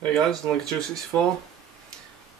Hey guys, Link264.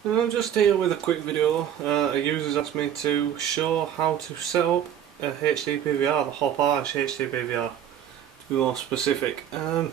I'm just here with a quick video. A user's asked me to show how to set up a HD PVR, the Hopage HD PVR, to be more specific. Now,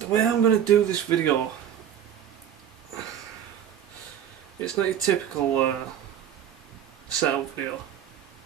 the way I'm going to do this video, it's not your typical setup video,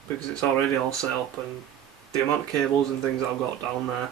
because it's already all set up, and the amount of cables and things that I've got down there,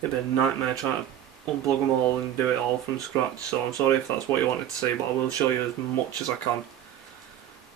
it'd be a nightmare trying to unplug them all and do it all from scratch. So I'm sorry if that's what you wanted to see, but I will show you as much as I can.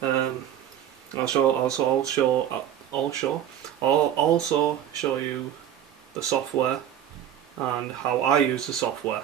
I'll also show you the software and how I use the software,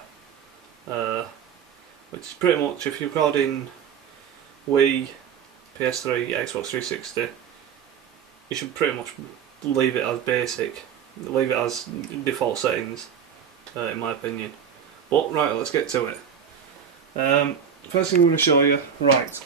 which is pretty much, if you're recording Wii, PS3, Xbox 360, you should pretty much leave it as basic. Leave it as default settings, in my opinion. But right, let's get to it. First thing I'm going to show you. Right,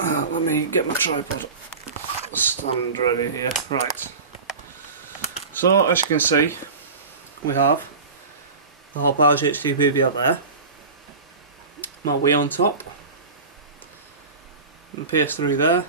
let me get my tripod stand ready here. Right. So as you can see, we have the Hopage HD PVR there, my Wii on top, and PS3 there,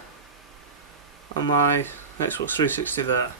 and my Xbox 360 there.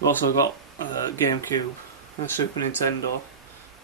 We've also got GameCube and Super Nintendo.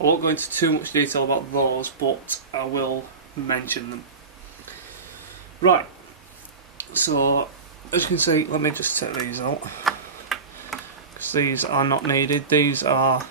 I won't go into too much detail about those, but I will mention them. Right, so as you can see, let me just take these out, because these are not needed. These are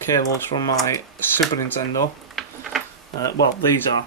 cables from my Super Nintendo. Well, these are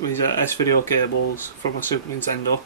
S-video cables from my Super Nintendo,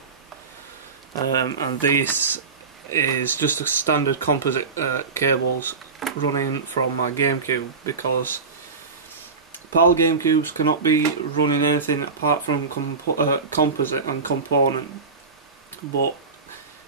and these is just a standard composite cables running from my GameCube, because PAL GameCubes cannot be running anything apart from composite and component. But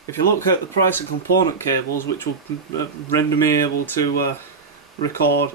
if you look at the price of component cables, which will render me able to record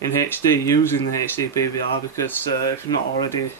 in HD using the HD PVR, because if you're not already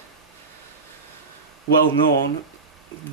well known,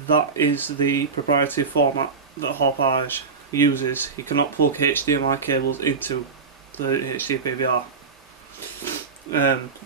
that is the proprietary format that Hopage uses. You cannot plug HDMI cables into the HD PVR.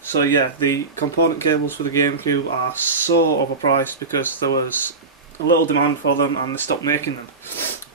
So yeah, the component cables for the GameCube are so overpriced because there was a little demand for them and they stopped making them.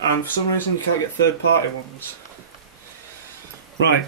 And for some reason you can't get third-party ones. Right,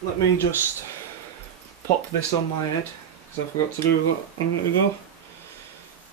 let me just pop this on my head, because I forgot to do that a minute ago.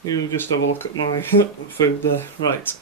You just have a look at my food there. Right.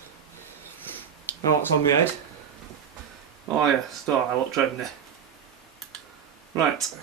Now what's on my head? Oh yeah, I look trendy. Right,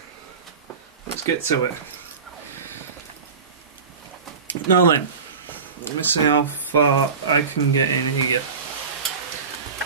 let's get to it. Now then, let me see how far I can get in here.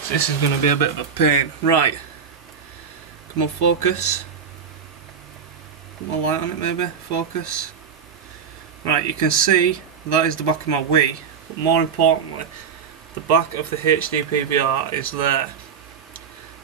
So this is going to be a bit of a pain. Right, come on, focus. Put more light on it maybe, focus. Right, you can see that is the back of my Wii, but more importantly, the back of the HD PVR is there.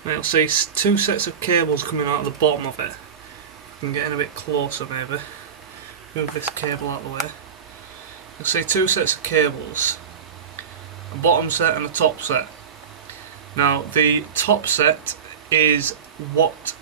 And you'll see two sets of cables coming out of the bottom of it. I can get in a bit closer maybe. Move this cable out of the way. You'll see two sets of cables, a bottom set and a top set. Now the top set is what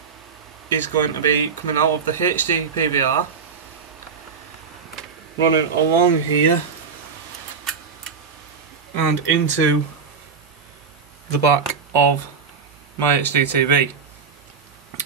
is going to be coming out of the HD PVR, running along here and into the back of my HD TV.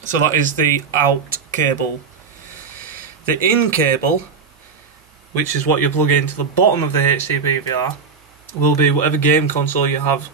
So that is the out cable. The in cable, which is what you plug into the bottom of the HD PVR, will be whatever game console you have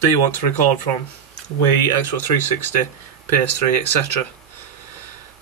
that you want to record from. Wii, Xbox 360, PS3, etc.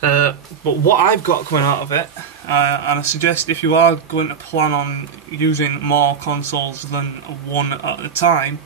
But what I've got coming out of it, and I suggest if you are going to plan on using more consoles than one at a time,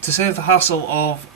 to save the hassle of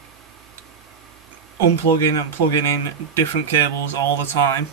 unplugging and plugging in different cables all the time,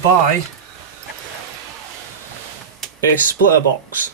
buy a splitter box.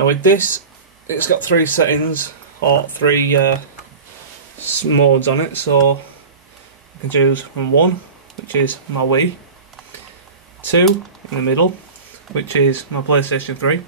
Now with this, it's got three settings, or three modes on it, so I can choose from 1, which is my Wii, 2 in the middle, which is my PlayStation 3,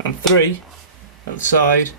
and 3 at the side,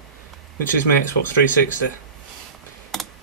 which is my Xbox 360.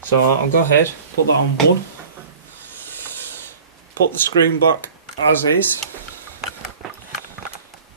So I'll go ahead, put that on 1, put the screen back as is.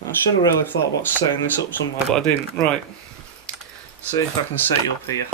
I should have really thought about setting this up somewhere, but I didn't. Right, see if I can set you up here.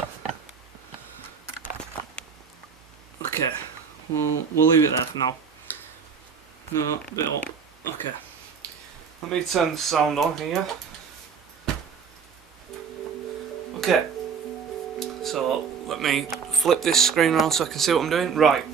Okay, we'll leave it there for now. No, a bit up. Okay, let me turn the sound on here. Okay, so let me flip this screen around so I can see what I'm doing. Right,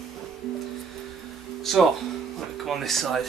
so let me come on this side.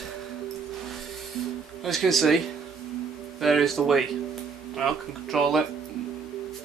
As you can see, there is the Wii. I can control it,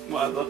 whatever.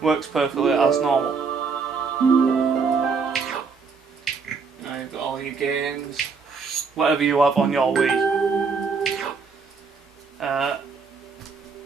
Works perfectly as normal. Now you've got all your games, whatever you have on your Wii.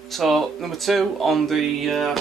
So number 2 on the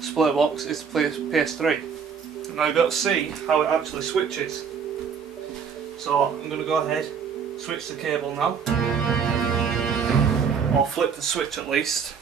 split box is the PS3. Now you've got to see how it actually switches. So I'm going to go ahead, switch the cable now, or flip the switch at least.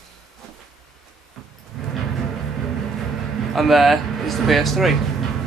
And there is the PS3.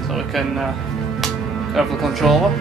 So we can have the controller,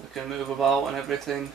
we can move about and everything,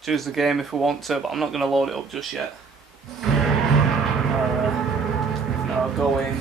choose the game if we want to, but I'm not going to load it up just yet. Now go in,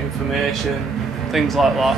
information, things like that.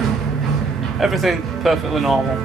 Everything perfectly normal.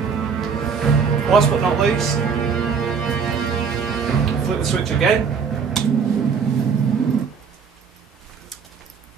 Last but not least, flip the switch again,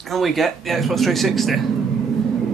and we get the Xbox 360.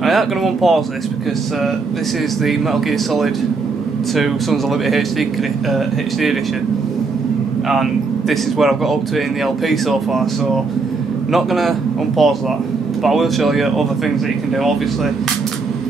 I am going to unpause this because this is the Metal Gear Solid 2 Sons of Liberty HD edition, and this is where I've got up to in the LP so far, so I'm not going to unpause that, but I will show you other things that you can do. Obviously,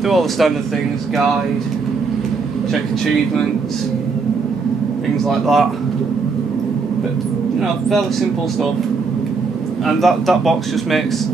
do all the standard things, guide, check achievements, things like that, but you know, fairly simple stuff. And that box just makes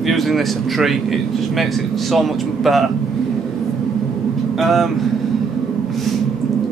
using this a treat. It just makes it so much better.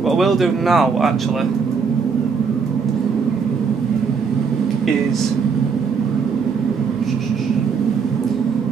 What we'll do now actually is,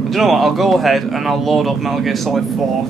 do you know what, I'll go ahead and I'll load up Metal Gear Solid 4.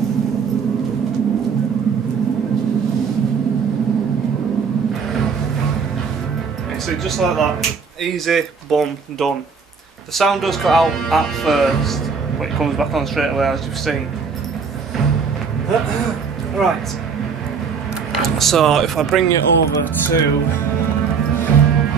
So just like that, easy, boom, done. The sound does cut out at first, but it comes back on straight away as you've seen. Right, so if I bring you over to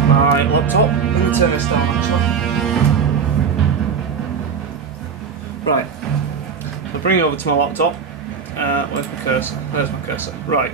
my laptop, let me turn this down actually. Right, so bring it over to my laptop. Where's my cursor? There's my cursor. Right.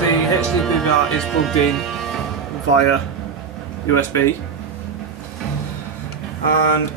The HD PVR is plugged in via USB, and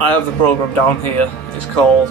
I have the program down here. It's called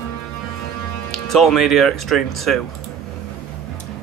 Total Media Extreme 2.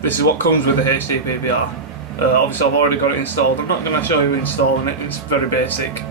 This is what comes with the HD PVR. Obviously I've already got it installed. I'm not going to show you installing it, it's very basic.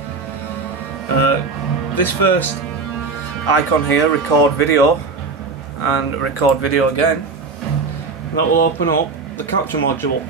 This first icon here, record video, and record video again, that will open up the capture module.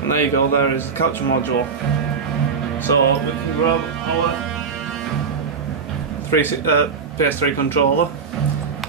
And there you go, there is the capture module. So we can grab our PS3 controller,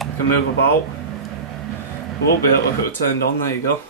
we can move about. We won't be able to get it turned on, there you go.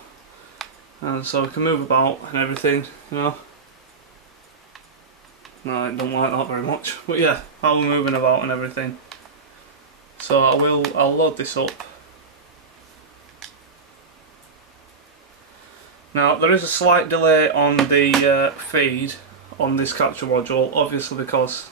And so we can move about and everything, you know. No, I don't like that very much, but yeah, how we're moving about and everything. So I'll load this up. Now there is a slight delay on the feed on this capture module, obviously because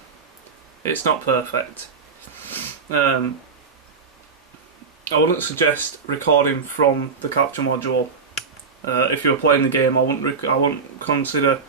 it's not perfect. I wouldn't suggest recording from the capture module. If you were playing the game, I wouldn't consider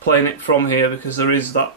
playing it from here because there is that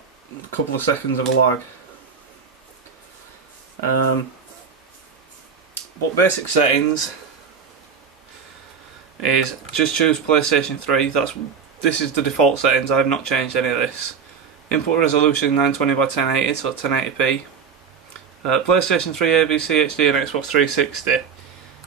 couple of seconds of a lag. But basic settings is just choose PlayStation 3. This is the default settings. I have not changed any of this. Input resolution 920 by 1080, so 1080p. PlayStation 3 AVC HD and Xbox 360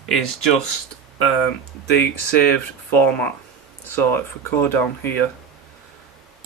is just the saved format. So if we go down here,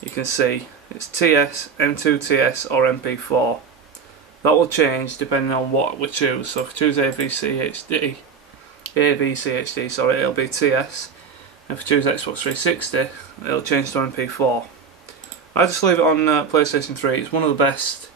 you can see it's TS, M2TS or MP4. That will change depending on what we choose. So if we choose AVC HD, sorry, it'll be TS. And if we choose Xbox 360, it'll change to MP4. I just leave it on PlayStation 3. It's one of the best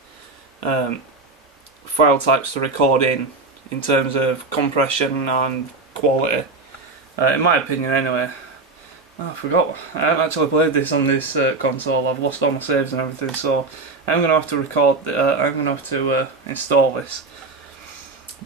file types to record in terms of compression and quality, in my opinion anyway. Oh, I forgot, I haven't actually played this on this console. I've lost all my saves and everything, so I'm going to have to I'm going to have to install this.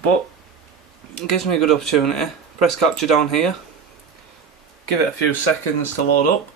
But it gives me a good opportunity. Press capture down here, give it a few seconds to load up.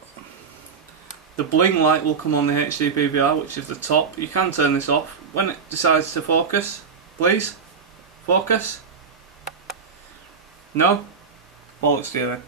The bling light will come on the HD PVR, which is the top. You can turn this off when it decides to focus. Please, focus. No? While it's steering.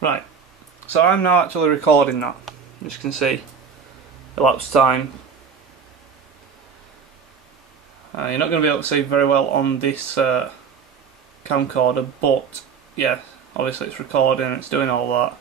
Right, so I'm now actually recording that. As you can see, elapsed time. You're not going to be able to see very well on this camcorder, but yeah, obviously it's recording, it's doing all that.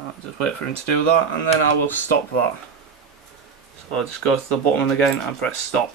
I'll just wait for him to do that and then I will stop that. So I'll just go to the button again and press stop.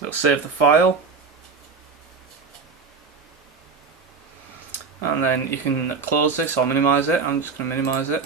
It'll save the file. And then you can close this or minimise it. I'm just going to minimise it.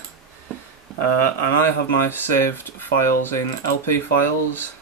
And I have my saved files in LP files,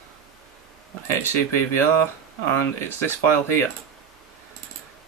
HD PVR, and it's this file here.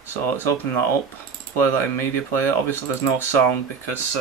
So let's open that up, play that in media player. Obviously there's no sound because,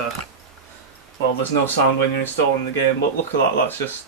well, there's no sound when you're installing the game, but look at that, that's just,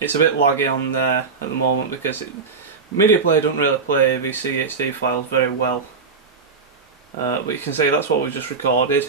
it's a bit laggy on there at the moment because media player doesn't really play AVC HD files very well. But you can see that's what we just recorded.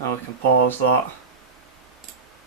Now we can pause that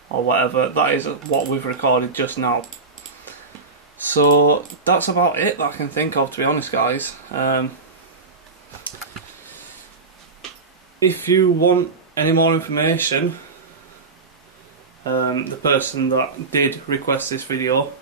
or whatever. That is what we've recorded just now. So that's about it that I can think of, to be honest, guys. If you want any more information, the person that did request this video,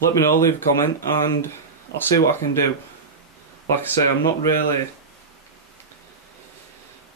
let me know, leave a comment and I'll see what I can do. Like I say, I'm not really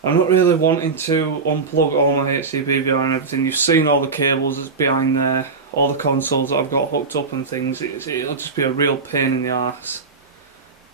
wanting to unplug all my HD PVR and everything. You've seen all the cables that's behind there, all the consoles that I've got hooked up and things. It'll just be a real pain in the arse.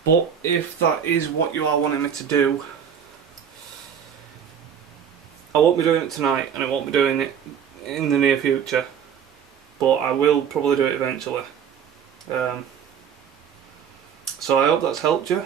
But if that is what you are wanting me to do, I won't be doing it tonight and I won't be doing it in the near future, but I will probably do it eventually. So I hope that's helped you.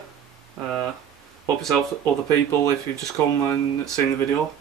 Hope it's helped other people if you've just come and seen the video.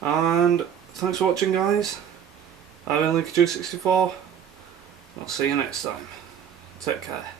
And thanks for watching, guys. I've been Linky264. I'll see you next time. Take care.